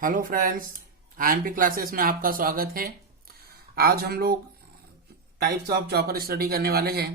Hello friends, IMP classes में आपका स्वागत है। आज हम लोग टाइप्स ऑफ चॉपर स्टडी करने वाले हैं।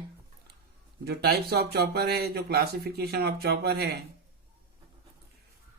जो टाइप्स ऑफ चॉपर है, जो क्लासिफिकेशन ऑफ चॉपर है,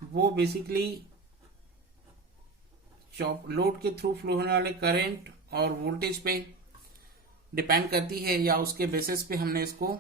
वो बेसिकली लोड के थ्रू फ्लो होने वाले करंट और वोल्टेज पे डिपेंड करती है, या उसके बेसिस पे हमने इसको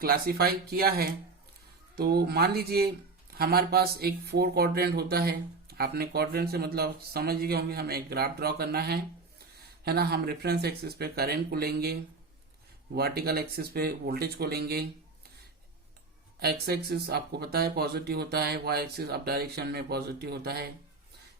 क्लासिफाई किया है। तो मान लीजिए हमारे पास एक 4 क्वाड्रेंट होता है। आपने क्वाड्रेंट से मतलब समझ गए होंगे, हमें एक ग्राफ ड्रॉ करना है ना। हम रेफरेंस एक्सिस पे करंट को लेंगे, वर्टिकल एक्सिस पे वोल्टेज को लेंगे। एक्स एक्सिस आपको पता है पॉजिटिव होता है, वाई एक्सिस अप डायरेक्शन में पॉजिटिव होता है,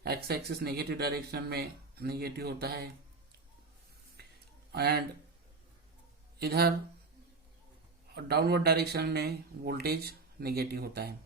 एक्स एक्सिस नेगेटिव डायरेक्शन में नेगेटिव होता है, एंड इधर डाउनवर्ड डायरेक्शन में वोल्टेज नेगेटिव होता है।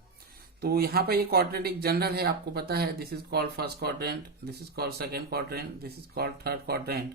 तो यहाँ पर ये क्वाड्रेंट एक जनरल है, आपको पता है। This is called first quadrant, this is called second quadrant, this is called third quadrant,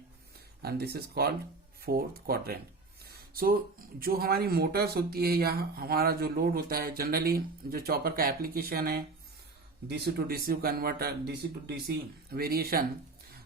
and this is called fourth quadrant. So जो हमारी मोटर्स होती है या हमारा जो लोड होता है, जनरली जो चॉपर का एप्लीकेशन है, DC to DC converter, DC to DC variation,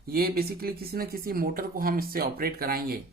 ये बेसिकली किसी न किसी मोटर को हम इससे ऑपरेट कराएंगे,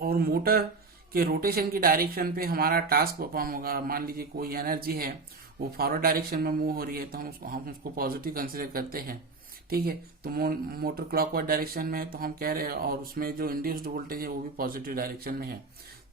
और मोटर के रोटेशन की डायरेक्शन पे हमारा टास्क परफॉर्म होगा। मान लीजिए कोई एनर्जी है वो फॉरवर्ड डायरेक्शन में मूव हो रही है, तो हम उसको पॉजिटिव कंसिडर करते हैं, ठीक है। तो मोटर क्लॉकवाइज डायरेक्शन में है, तो हम कह रहे हैं, और उसमें जो इंड्यूस्ड वोल्टेज है वो भी पॉजिटिव डायरेक्शन में है।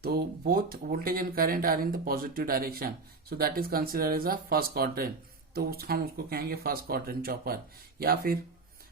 तो both voltage and current are in the positive direction, so that is consider as a first quadrant. तो हम उसको कहेंगे फर्स्ट क्वाड्रेंट चॉपर, या फिर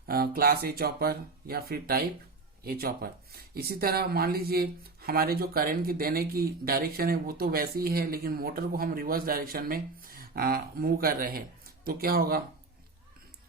क्लास ए चॉपर, या फिर टाइप ए चॉपर। इसी तरह मान लीजिए हमारे जो करंट की देने की डायरेक्शन है वो तो वैसी ही है, लेकिन मोटर को हम रिवर्स डायरेक्शन में मूव कर रहे हैं, तो क्या होगा,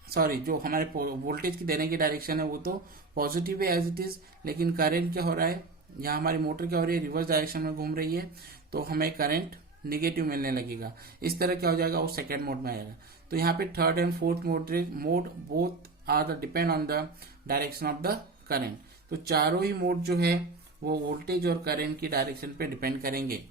सॉरी, जो हमारे वोल्टेज की देने की डायरेक्शन है वो तो पॉजिटिव है एज इट इज, लेकिन करंट क्या हो रहा है, यहाँ हमारी मोटर क्या हो रही है, रिवर्स डायरेक्शन में घूम रही है, तो हमें करंट निगेटिव मिलने लगेगा। इस तरह क्या हो जाएगा, वो सेकेंड मोड में आएगा। तो यहाँ पे third and fourth mode both are the depend on the direction of the current. तो चारों ही मोड जो है वो वोल्टेज और करंट की डायरेक्शन पे डिपेंड करेंगे,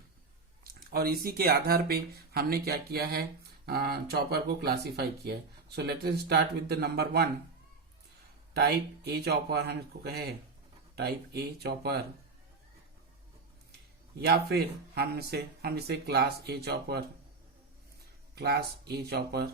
और इसी के आधार पे हमने क्या किया है, चॉपर को क्लासिफाई किया है। So let us start with the number 1, type A chopper. हम इसको कहे टाइप ए चॉपर, या फिर हम इसे क्लास ए चॉपर, क्लास ए चॉपर,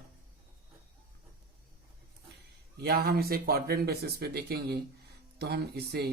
या हम इसे क्वाड्रेंट बेसिस पे देखेंगे तो हम इसे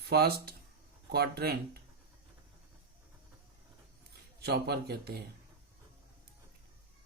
फर्स्ट क्वाड्रेंट चॉपर कहते हैं।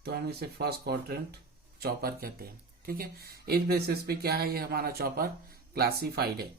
तो हम इसे फर्स्ट क्वाड्रेंट चॉपर कहते हैं, ठीक है। इस बेसिस पे क्या है, ये हमारा चॉपर क्लासिफाइड है।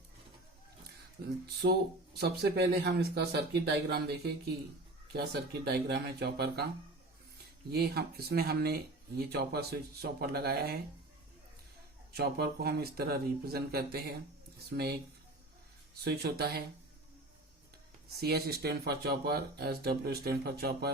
सो सबसे पहले हम इसका सर्किट डायग्राम देखें कि क्या सर्किट डायग्राम है चॉपर का। इसमें हमने ये चॉपर स्विच चॉपर लगाया है। चॉपर को हम इस तरह रिप्रेजेंट करते हैं। इसमें एक स्विच होता है, CH stand for chopper, SW stand for chopper,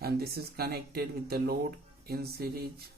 and this is connected with the load in series.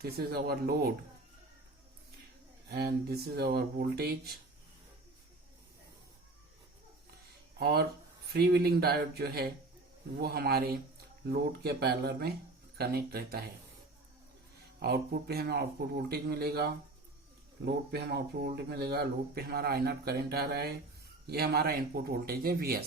This is our load and this is our voltage, और फ्री व्हीलिंग डायोड जो है वो हमारे लोड के parallel में connect रहता है। Output पे हमें आउटपुट वोल्टेज मिलेगा, लोड पे हम आउटपुट वोल्टेज मिलेगा, लोड पे हमारा I0 करंट आ रहा है, ये हमारा इनपुट वोल्टेज है VS,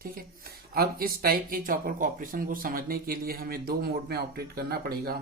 ठीक है। अब इस टाइप के चॉपर को ऑपरेशन को समझने के लिए हमें 2 मोड में ऑपरेट करना पड़ेगा,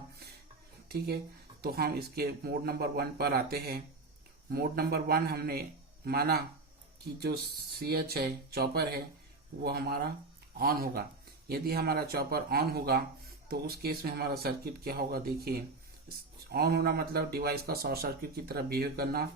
ठीक है। तो हम इसके मोड नंबर 1 पर आते हैं। मोड नंबर 1 हमने माना कि जो CH है चॉपर है वो हमारा ऑन होगा। यदि हमारा चॉपर ऑन होगा तो उस केस में हमारा सर्किट क्या होगा, देखिए, ऑन होना मतलब डिवाइस का शॉर्ट सर्किट की तरह बिहेव करना।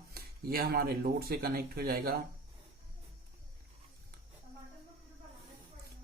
यह हमारे लोड से कनेक्ट हो जाएगा।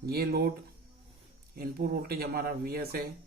ये लोड इनपुट वोल्टेज हमारा VS है,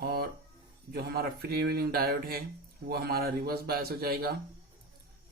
और जो हमारा फ्री व्हीलिंग डायोड है वो हमारा रिवर्स बायस हो जाएगा।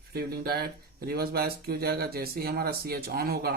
Free wheeling diode reverse bias क्यों जाएगा, जैसे ही हमारा CH ऑन होगा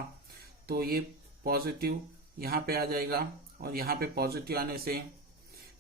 तो ये पॉजिटिव यहाँ पे आ जाएगा, और यहाँ पे पॉजिटिव आने से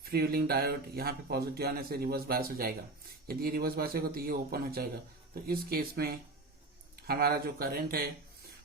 फ्री व्हीलिंग डायोड यहाँ पे पॉजिटिव आने से रिवर्स बायस हो जाएगा। यदि ये रिवर्स बायस होगा तो ये ओपन हो जाएगा। तो इस केस में हमारा जो करंट है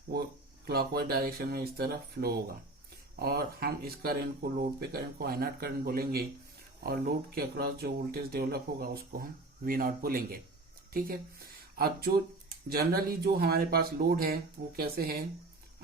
वो क्लॉकवाइज डायरेक्शन में इस तरह फ्लो होगा, और हम इस करंट को, लोड पे करंट को I0 करंट बोलेंगे, और लोड के अक्रॉस जो वोल्टेज डेवलप होगा उसको हम V0 बोलेंगे। ठीक है। अब जो जनरली जो हमारे पास लोड है वो कैसे है,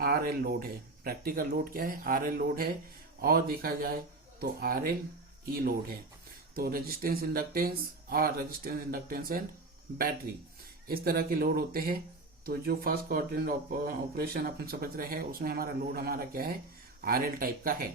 RL लोड है। प्रैक्टिकल लोड क्या है, RL लोड है। और देखा जाए तो RL E लोड है। तो रेजिस्टेंस इंडक्टेंस और रेजिस्टेंस इंडक्टेंस एंड बैटरी, इस तरह के लोड होते हैं। तो जो फर्स्ट क्वाड्रेंट ऑपरेशन अपन समझ रहे हैं उसमें हमारा लोड हमारा क्या है, RL टाइप का है।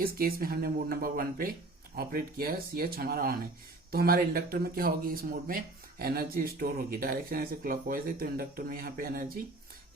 इस केस में हमने मोड नंबर 1 पे ऑपरेट किया है, CH हमारा ऑन है। तो हमारे इंडक्टर में क्या होगी, इस मोड में एनर्जी स्टोर होगी। डायरेक्शन ऐसे क्लॉकवाइज है तो इंडक्टर में यहाँ पे एनर्जी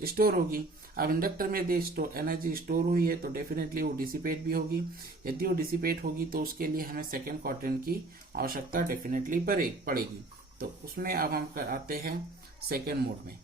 स्टोर होगी। अब इंडक्टर में यदि एनर्जी स्टोर हुई है तो डेफिनेटली वो डिसिपेट भी होगी। यदि वो डिसिपेट होगी तो उसके लिए हमें सेकेंड क्वाड्रेंट की आवश्यकता डेफिनेटली पड़ेगी। तो उसमें अब हम आते हैं सेकेंड मोड में।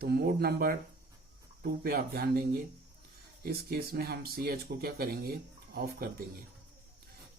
तो मोड नंबर 2 पे आप ध्यान देंगे। इस केस में हम CH को क्या करेंगे, ऑफ कर देंगे।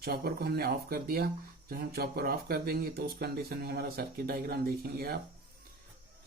चॉपर को हमने ऑफ कर दिया। जब हम चॉपर ऑफ कर देंगे तो उस कंडीशन में हमारा सर्किट डायग्राम देखेंगे आप।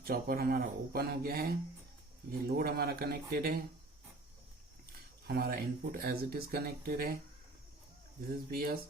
चॉपर हमारा ओपन हो गया है, ये लोड हमारा कनेक्टेड है, हमारा input as it is connected है, दिस इज BS,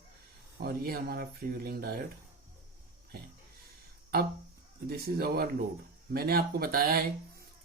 और ये हमारा फ्री व्हीलिंग डायोड है। अब दिस इज आवर लोड। मैंने आपको बताया है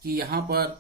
कि यहाँ पर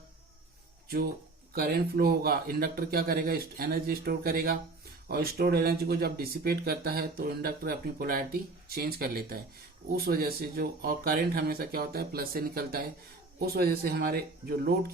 जो करंट फ्लो होगा, इंडक्टर क्या करेगा, एनर्जी स्टोर करेगा, और स्टोर्ड एनर्जी को जब डिसिपेट करता है तो इंडक्टर अपनी पोलैरिटी चेंज कर लेता है। उस वजह से जो, और करंट हमेशा क्या होता है, प्लस से निकलता है। उस वजह से हमारे जो लोड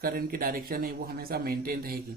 करंट की डायरेक्शन है वो हमेशा मेंटेन रहेगी।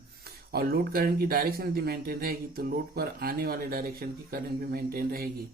और लोड करंट की डायरेक्शन यदि मेंटेन रहेगी तो लोड पर आने वाले डायरेक्शन की करंट भी मेंटेन रहेगी।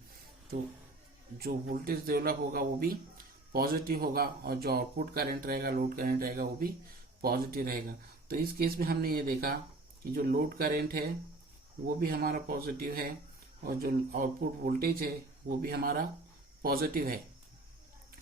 तो जो वोल्टेज डेवलप होगा वो भी पॉजिटिव होगा, और जो आउटपुट करंट रहेगा, लोड करंट रहेगा, वो भी पॉजिटिव रहेगा। तो इस केस में हमने ये देखा कि जो लोड करंट है वो भी हमारा पॉजिटिव है, और जो आउटपुट वोल्टेज है वो भी हमारा पॉजिटिव है।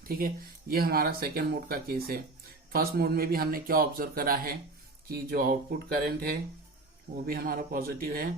ठीक है, ये हमारा सेकेंड मोड का केस है। फर्स्ट मोड में भी हमने क्या ऑब्जर्व करा है कि जो आउटपुट करंट है वो भी हमारा पॉजिटिव है,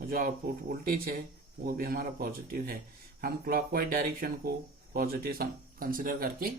और जो आउटपुट वोल्टेज है वो भी हमारा पॉजिटिव है। हम क्लॉकवाइज डायरेक्शन को पॉजिटिव कंसिडर करके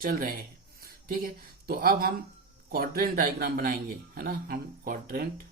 चल रहे हैं। ठीक है, तो अब हम क्वाड्रेंट डायग्राम बनाएंगे, है ना। हम क्वाड्रेंट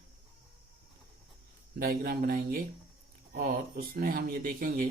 डायग्राम बनाएंगे और उसमें हम ये देखेंगे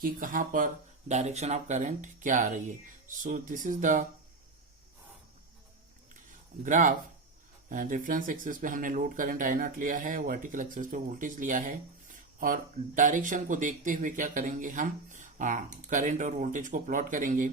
कि कहाँ पर डायरेक्शन ऑफ करंट क्या आ रही है। So this is the graph. Reference axis पे हमने लोड करंट I0 लिया है, वर्टिकल एक्सिस पे वोल्टेज लिया है, और डायरेक्शन को देखते हुए क्या करेंगे हम, करंट और वोल्टेज को प्लॉट करेंगे।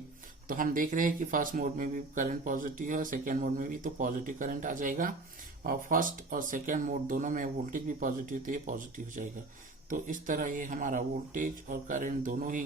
तो हम देख रहे हैं कि फर्स्ट मोड में भी करंट पॉजिटिव है और सेकेंड मोड में भी, तो पॉजिटिव करंट आ जाएगा। और फर्स्ट और सेकेंड मोड दोनों में वोल्टेज भी पॉजिटिव, तो ये पॉजिटिव हो जाएगा। तो इस तरह ये हमारा वोल्टेज और करंट दोनों ही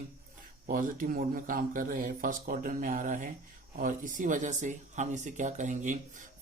पॉजिटिव मोड में काम कर रहे हैं, फर्स्ट क्वाड्रेंट में आ रहा है। और इसी वजह से हम इसे क्या कहेंगे,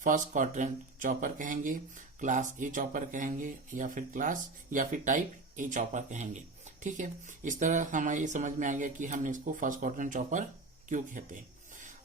फर्स्ट क्वाड्रेंट चॉपर कहेंगे, क्लास A चॉपर कहेंगे, या फिर टाइप A चॉपर कहेंगे। ठीक है, इस तरह हमें ये समझ में आ गया कि हमने इसको फर्स्ट क्वाड्रेंट चॉपर क्यों कहते हैं।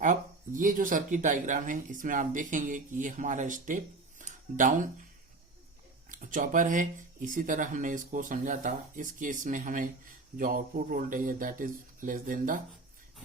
अब ये जो सर्किट डायग्राम है इसमें आप देखेंगे कि ये हमारा स्टेप डाउन चॉपर है। इसी तरह हमने इसको समझा था। इस केस में हमें जो आउटपुट वोल्टेज है that is less than the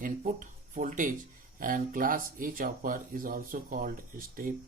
input voltage, and class A chopper is also called step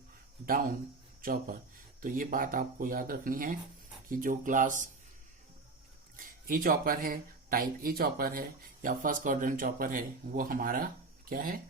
down chopper. तो ये बात आपको याद रखनी है कि जो क्लास A चॉपर है, टाइप A चॉपर है, या फर्स्ट क्वाड्रेंट चॉपर है, वो हमारा क्या है,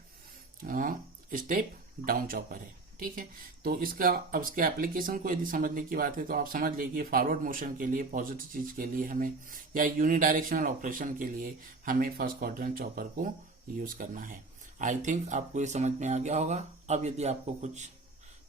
स्टेप डाउन चॉपर है। ठीक है, तो अब इसके एप्लीकेशन को यदि समझने की बात है तो आप समझ लीजिए फॉरवर्ड मोशन के लिए, पॉजिटिव चीज के लिए हमें, या यूनिडायरेक्शनल ऑपरेशन के लिए हमें फर्स्ट क्वाड्रेंट चॉपर को यूज करना है। आई थिंक आपको ये समझ में आ गया होगा। अब यदि आपको कुछ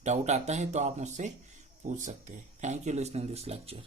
डाउट आता है तो आप मुझसे पूछ सकते हैं। Thank you listening this lecture.